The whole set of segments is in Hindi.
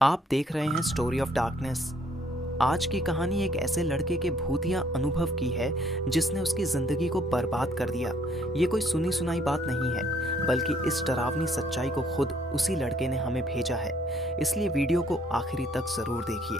आप देख रहे हैं स्टोरी ऑफ डार्कनेस। आज की कहानी एक ऐसे लड़के के भूतिया अनुभव की है जिसने उसकी जिंदगी को बर्बाद कर दिया। ये कोई सुनी सुनाई बात नहीं है, बल्कि इस डरावनी सच्चाई को खुद उसी लड़के ने हमें भेजा है। इसलिए वीडियो को आखिरी तक जरूर देखिए,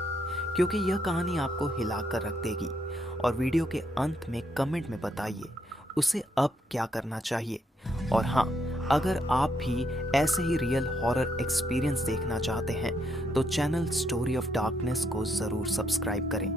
क्योंकि यह कहानी आपको हिला कर रख देगी। और वीडियो के अंत में कमेंट में बताइए उसे अब क्या करना चाहिए। और हाँ, अगर आप भी ऐसे ही रियल हॉरर एक्सपीरियंस देखना चाहते हैं तो चैनल स्टोरी ऑफ डार्कनेस को ज़रूर सब्सक्राइब करें।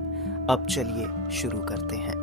अब चलिए शुरू करते हैं।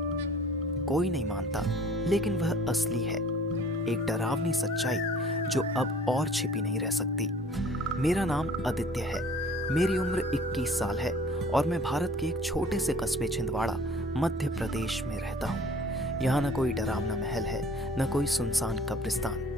कोई नहीं मानता, लेकिन वह असली है। एक डरावनी सच्चाई जो अब और छिपी नहीं रह सकती। मेरा नाम आदित्य है, मेरी उम्र 21 साल है और मैं भारत के एक छोटे से कस्बे छिंदवाड़ा, मध्य प्रदेश में रहता हूँ। यहाँ न कोई डरावना महल है, न कोई सुनसान कब्रिस्तान।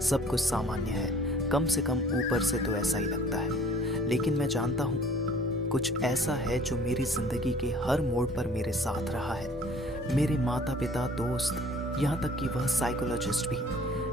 सब कुछ सामान्य है, कम से कम ऊपर से तो ऐसा ही लगता है। लेकिन मैं जानता हूँ कुछ ऐसा है जो मेरी जिंदगी के हर मोड़ पर मेरे साथ रहा है। मेरे माता पिता, दोस्त, यहाँ तक कि वह साइकोलॉजिस्ट भी,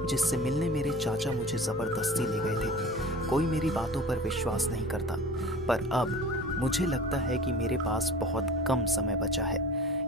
जिससे मिलने मेरे चाचा मुझे ज़बरदस्ती ले गए थे। कोई मेरी बातों पर विश्वास नहीं करता, पर अब मुझे लगता है कि मेरे पास बहुत कम समय बचा है।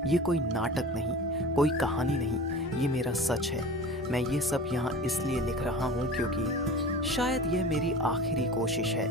ये कोई नाटक नहीं, कोई कहानी नहीं, ये मेरा सच है। मैं ये सब यहाँ इसलिए लिख रहा हूँ क्योंकि शायद यह मेरी आखिरी कोशिश है,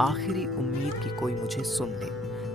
आखिरी उम्मीद कि कोई मुझे सुन ले,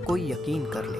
कोई यकीन कर ले।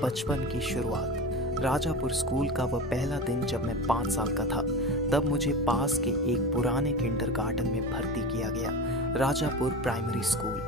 बचपन की शुरुआत, राजापुर स्कूल का वह पहला दिन जब मैं 5 साल का था। तब मुझे पास के एक पुराने किंडरगार्टन में भर्ती किया गया, राजापुर प्राइमरी स्कूल,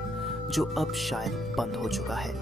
जो अब शायद बंद हो चुका है।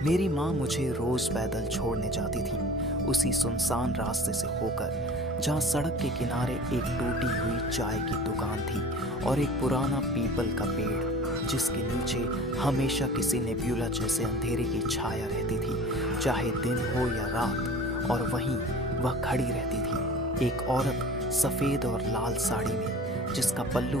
मेरी माँ मुझे रोज पैदल छोड़ने जाती थी, उसी सुनसान रास्ते से होकर जहाँ सड़क के किनारे एक टूटी हुई चाय की दुकान थी और एक पुराना पीपल का पेड़, जिसके नीचे हमेशा किसी नेब्यूला जैसे अंधेरे की छाया रहती थी, चाहे दिन हो या रात। और वहीं वह खड़ी रहती थी, एक औरत सफ़ेद और लाल साड़ी में, जिसका पल्लू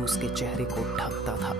उसके चेहरे को ढकता था।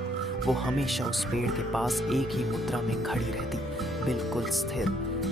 वो हमेशा उस पेड़ के पास एक ही मुद्रा में खड़ी रहती, बिल्कुल स्थिर,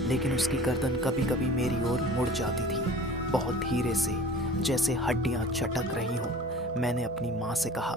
लेकिन उसकी गर्दन कभी कभी मेरी ओर मुड़ जाती थी, बहुत धीरे से, जैसे हड्डियां चटक रही हों। मैंने अपनी माँ से कहा।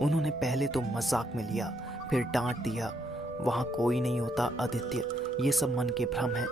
उन्होंने पहले तो मजाक में लिया, फिर डांट दिया। वहाँ कोई नहीं होता आदित्य, ये सब मन के भ्रम है।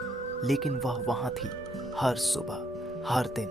लेकिन वह वहाँ थी, हर सुबह, हर दिन,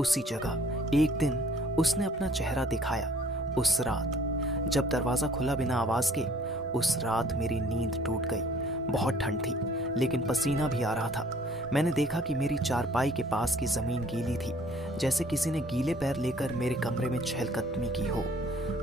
उसी जगह। एक दिन उसने अपना चेहरा दिखाया, उस रात जब दरवाज़ा खुला बिना आवाज़ के। उस रात मेरी नींद टूट गई। बहुत ठंड थी, लेकिन पसीना भी आ रहा था। मैंने देखा कि मेरी चारपाई के पास की ज़मीन गीली थी, जैसे किसी ने गीले पैर लेकर मेरे कमरे में चहलकदमी की हो।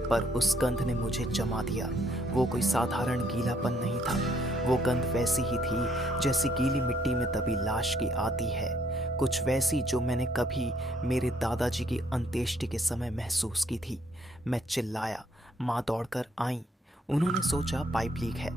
पर उस गंध ने मुझे जमा दिया। वो कोई साधारण गीलापन नहीं था, वो गंध वैसी ही थी जैसी गीली मिट्टी में दबी लाश की आती है, कुछ वैसी जो मैंने कभी मेरे दादाजी की अंत्येष्टि के समय महसूस की थी। मैं चिल्लाया, माँ दौड़कर आई। उन्होंने सोचा पाइप लीक है,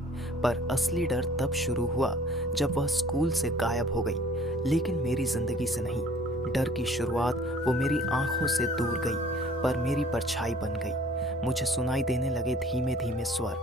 पर असली डर तब शुरू हुआ जब वह स्कूल से गायब हो गई। लेकिन मेरी जिंदगी से नहीं। डर की शुरुआत वो मेरी आंखों से दूर गई, पर मेरी परछाई बन गई। मुझे सुनाई देने लगे धीमे धीमे स्वर।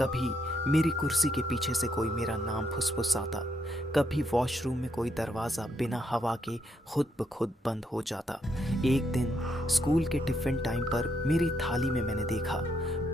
कभी मेरी कुर्सी के पीछे से कोई मेरा नाम फुसफुसाता, कभी वॉशरूम में कोई दरवाज़ा बिना हवा के खुद ब खुद बंद हो जाता। एक दिन स्कूल के टिफ़िन टाइम पर मेरी थाली में मैंने देखा,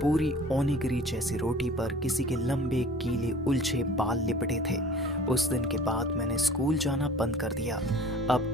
पूरी ओनिगिरी जैसी रोटी पर किसी के लंबे गीले उलझे बाल लिपटे थे। उस दिन के बाद मैंने स्कूल जाना बंद कर दिया।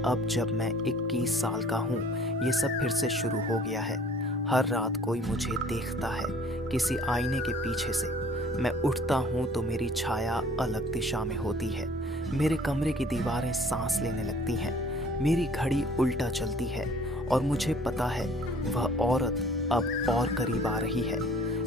अब जब मैं 21 साल का हूँ, ये सब फिर से शुरू हो गया है। हर रात कोई मुझे देखता है, किसी आईने के पीछे से। मैं उठता हूँ तो मेरी छाया अलग दिशा में होती है। मेरे कमरे की दीवारें सांस लेने लगती हैं, मेरी घड़ी उल्टा चलती है और मुझे पता है वह औरत अब और करीब आ रही है।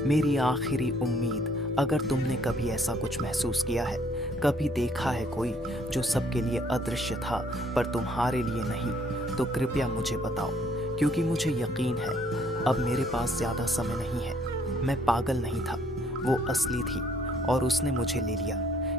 मेरी आखिरी उम्मीद, अगर तुमने कभी ऐसा कुछ महसूस किया है, कभी देखा है कोई जो सबके लिए अदृश्य था पर तुम्हारे लिए नहीं, तो कृपया मुझे बताओ, क्योंकि मुझे यकीन है अब मेरे पास ज़्यादा समय नहीं है। मैं पागल नहीं था, वो असली थी और उसने मुझे ले लिया।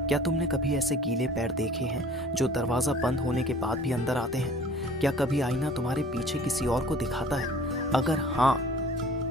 क्या तुमने कभी ऐसे गीले पैर देखे हैं जो दरवाज़ा बंद होने के बाद भी अंदर आते हैं? क्या कभी आईना तुम्हारे पीछे किसी और को दिखाता है? अगर हाँ,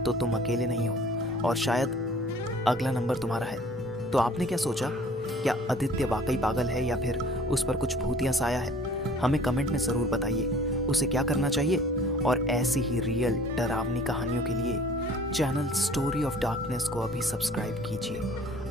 तो तुम अकेले नहीं हो और शायद अगला नंबर तुम्हारा है। तो आपने क्या सोचा? क्या आदित्य वाकई पागल है या फिर उस पर कुछ भूतिया साया है? हमें कमेंट में ज़रूर बताइए उसे क्या करना चाहिए। और ऐसी ही रियल डरावनी कहानियों के लिए चैनल स्टोरी ऑफ डार्कनेस को अभी सब्सक्राइब कीजिए।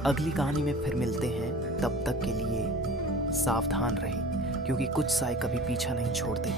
अगली कहानी में फिर मिलते हैं। तब तक के लिए सावधान रहें, क्योंकि कुछ साए कभी पीछा नहीं छोड़ते।